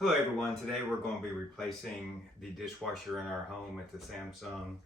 Hello everyone, today we're going to be replacing the dishwasher in our home. It's a Samsung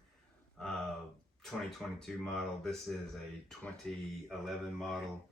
2022 model. This is a 2011 model.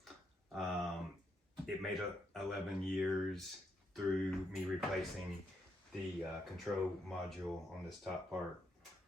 It made 11 years through me replacing the control module on this top part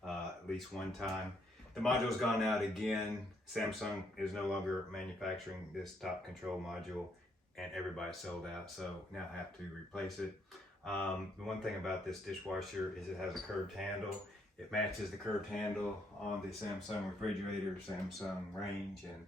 at least one time. The module's gone out again. Samsung is no longer manufacturing this top control module and everybody sold out, so now I have to replace it. The one thing about this dishwasher is it has a curved handle. It matches the curved handle on the Samsung refrigerator, Samsung range, and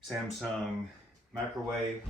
Samsung microwave.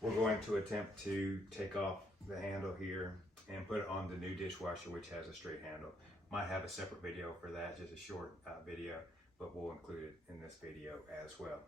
We're going to attempt to take off the handle here and put it on the new dishwasher, which has a straight handle. Might have a separate video for that, just a short video, but we'll include it in this video as well.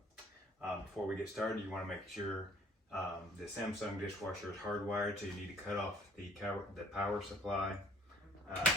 Before we get started, you want to make sure the Samsung dishwasher is hardwired, so you need to cut off the power supply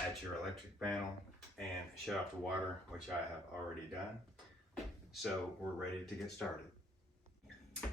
at your electric panel and shut off the water, which I have already done. So we're ready to get started.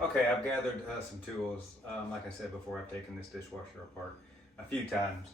Okay, I've gathered some tools. Like I said before, I've taken this dishwasher apart a few times.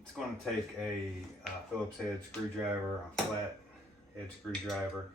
It's going to take a Phillips head screwdriver, a flat head screwdriver,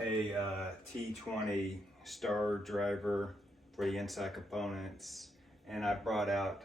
a T20 star driver for the inside components, and I brought out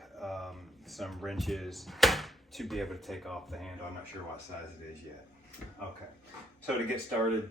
some wrenches to be able to take off the handle. I'm not sure what size it is yet. Okay, so to get started,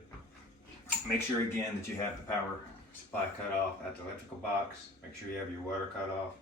make sure again that you have the power supply cut off at the electrical box. Make sure you have your water cut off.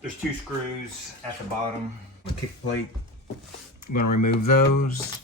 There's two screws at the bottom, a kick plate. I'm going to remove those.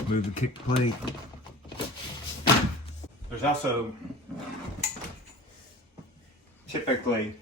Remove the kick plate. There's also typically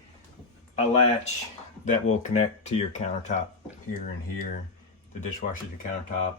a latch that will connect to your countertop here and here. The dishwasher to the countertop.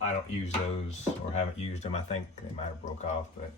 I don't use those or haven't used them. I think they might have broke off, but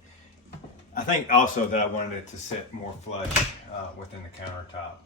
I think also that I wanted it to sit more flush within the countertop.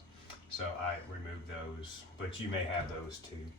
So I removed those, but you may have those two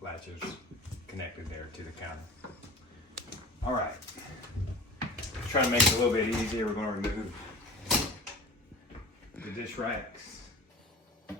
latches connected there to the counter. All right, try to make it a little bit easier. We're going to remove the dish racks. I'm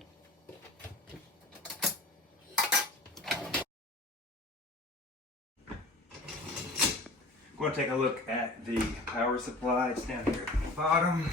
going to take a look at the power supply. It's down here at the bottom.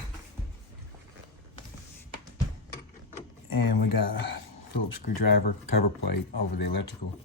And we got a Phillips screwdriver cover plate over the electrical.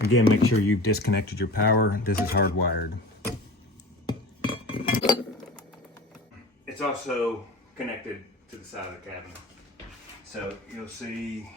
Again, make sure you've disconnected your power. This is hardwired. It's also connected to the side of the cabinet. So you'll see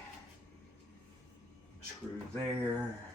a screw there,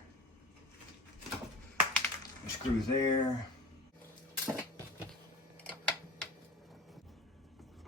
a screw there.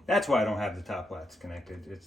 That's why I don't have the top lights connected.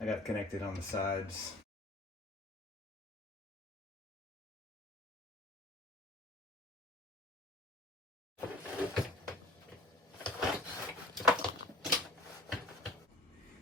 I got it connected on the sides.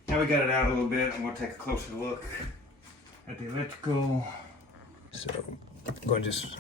Now we got it out a little bit, I'm going to take a closer look at the electrical. So I'm going to just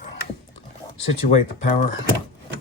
situate the power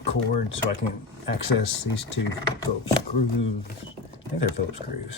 cord so I can access these two Phillips screws. I think they're Phillips screws.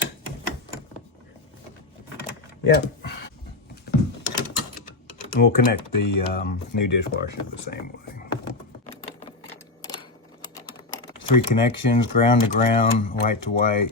Yep. And we'll connect the new dishwasher the same way. 3 connections, ground to ground, white to white,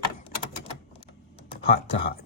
hot to hot.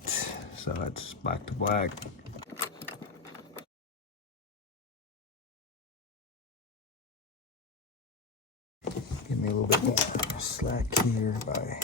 So that's black to black. Give me a little bit more slack here by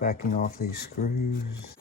backing off these screws.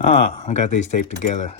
I got these taped together.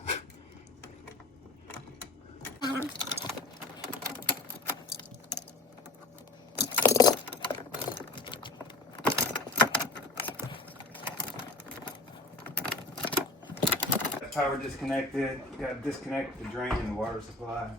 Power disconnected. You got to disconnect the drain and the water supply.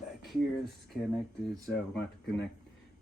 Back here is connected, so we're going to have to connect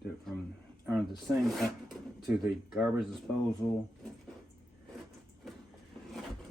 it from the sink to the garbage disposal.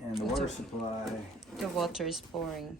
And the water supply. The water is pouring.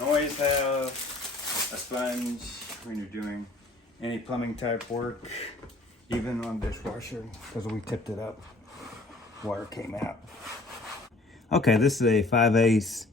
Always have a sponge when you're doing any plumbing type work, even on dishwasher, because we tipped it up, water came out. Okay, this is a 5/8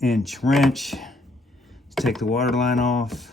inch wrench. Let's take the water line off.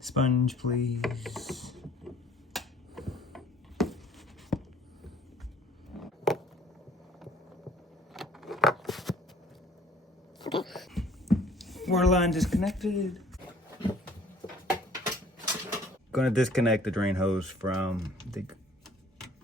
Sponge, please. Water line disconnected. Going to disconnect the drain hose from the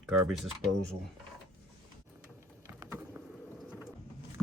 garbage disposal.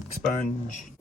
Sponge.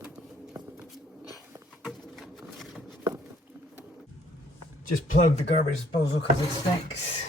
Just plug the garbage disposal because it stinks.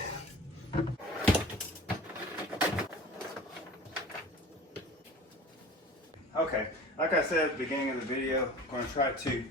Okay, like I said at the beginning of the video, I'm going to try to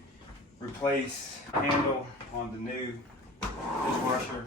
replace handle on the new dishwasher,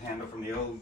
handle from the old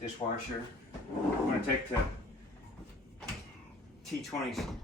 dishwasher. I'm going to take the T20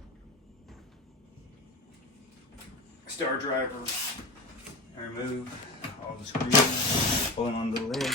star driver and remove all the screws, pulling on the lid.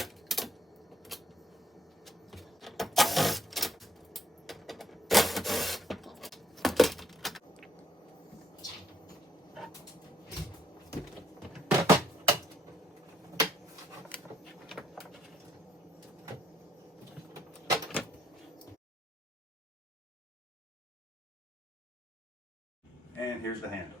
And here's the handle.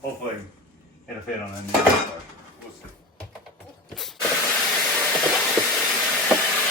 Hopefully it'll fit on the new dishwasher. We'll see.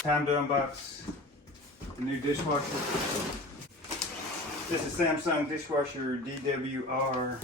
Time to unbox the new dishwasher. This is Samsung dishwasher DWR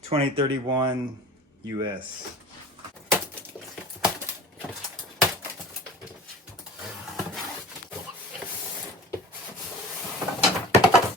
2031 US.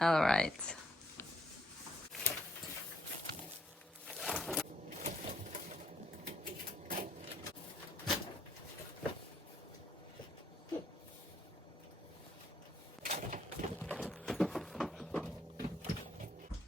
All right.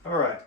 All right.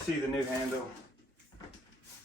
See the new handle?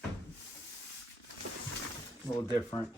A little different.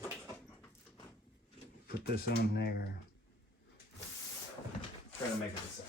Put this on there. Try to make it the same.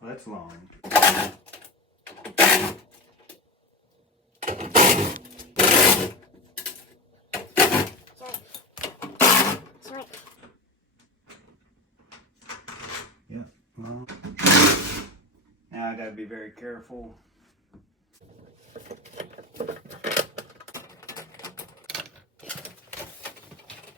Well, that's long. Yeah. Well, now I gotta be very careful.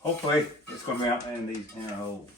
Hopefully it's going to be out in these inner holes.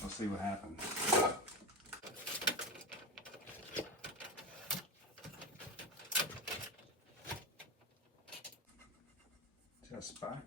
We'll see what happens. Just spot.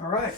All right.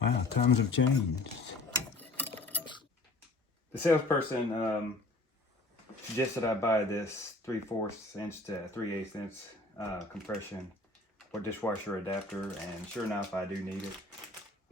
Wow, times have changed. The salesperson suggested I buy this 3/4 inch to 3/8 inch compression or dishwasher adapter, and sure enough, I do need it.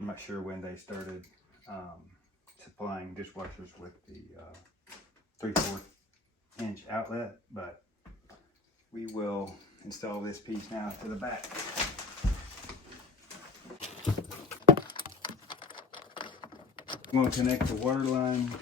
I'm not sure when they started supplying dishwashers with the 3/4 inch outlet, but we will install this piece now to the back. I'm going to connect the water line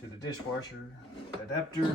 to the dishwasher adapter.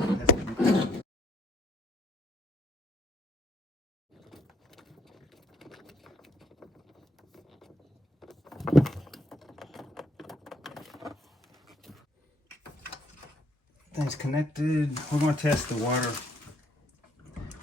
Everything's connected. We're going to test the water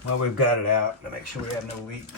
while we've got it out to make sure we have no leak.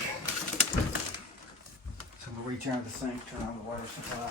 So we'll reach out the sink, turn on the water supply.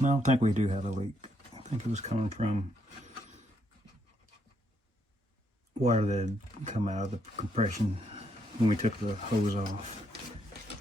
I don't think we do have a leak. I think it was coming from water that had come out of the compression when we took the hose off.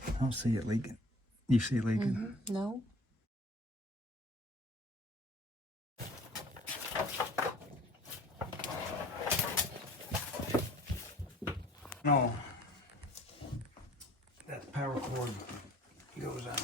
I don't see it leaking. You see it leaking? No. No. That power cord goes out.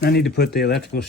I need to put the electrical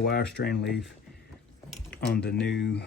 wire strain relief on the new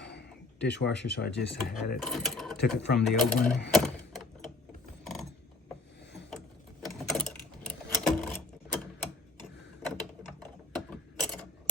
dishwasher, so I just had it, took it from the old one.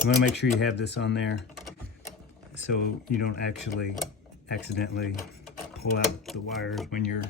You want to make sure you have this on there so you don't actually accidentally pull out the wires when you're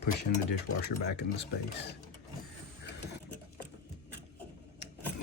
pushing the dishwasher back into space.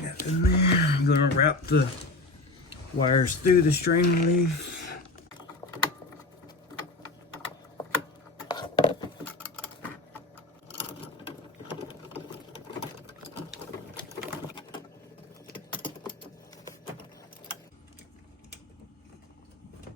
Got in there. I'm going to wrap the wires through the strain relief.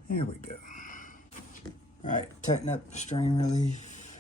Here we go. All right, tighten up the strain relief.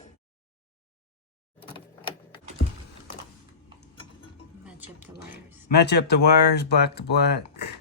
Match up the wires. Match up the wires, black to black.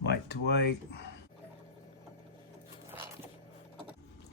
White to white.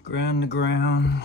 Ground to ground.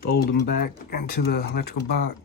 Fold them back into the electrical box.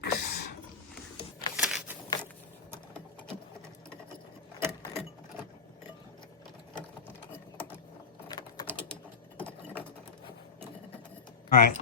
All right.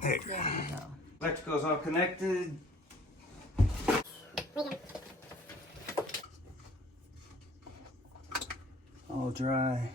There we go. Electrical's all connected. All dry.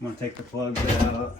I'm gonna take the plugs out.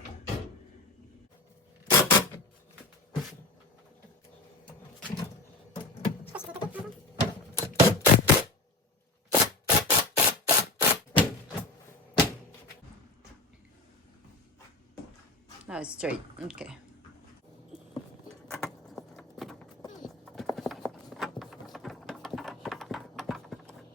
Now it's straight. Okay.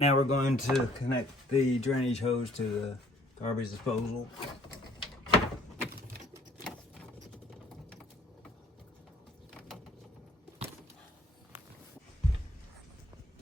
Now we're going to connect the drainage hose to the garbage disposal.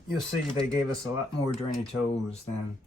You'll see they gave us a lot more drainage hose than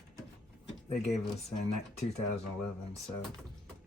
they gave us in 2011, so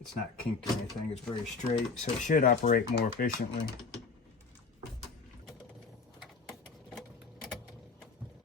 it's not kinked or anything. It's very straight, so it should operate more efficiently.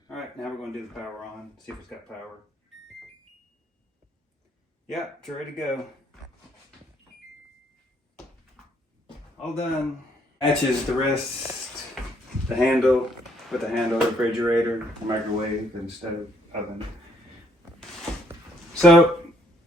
All right, now we're going to do the power on, see if it's got power. Yeah, it's ready to go. All done. Matches the rest, the handle, with the handle, refrigerator, the microwave instead of oven. So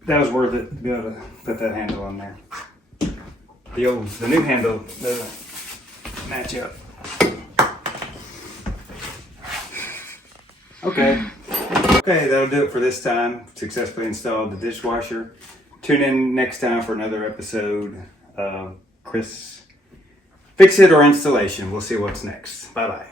that was worth it to be able to put that handle on there. The new handle doesn't match up. Okay, that'll do it for this time. Successfully installed the dishwasher. Tune in next time for another episode of Chris Fix It or Installation. We'll see what's next. Bye-bye.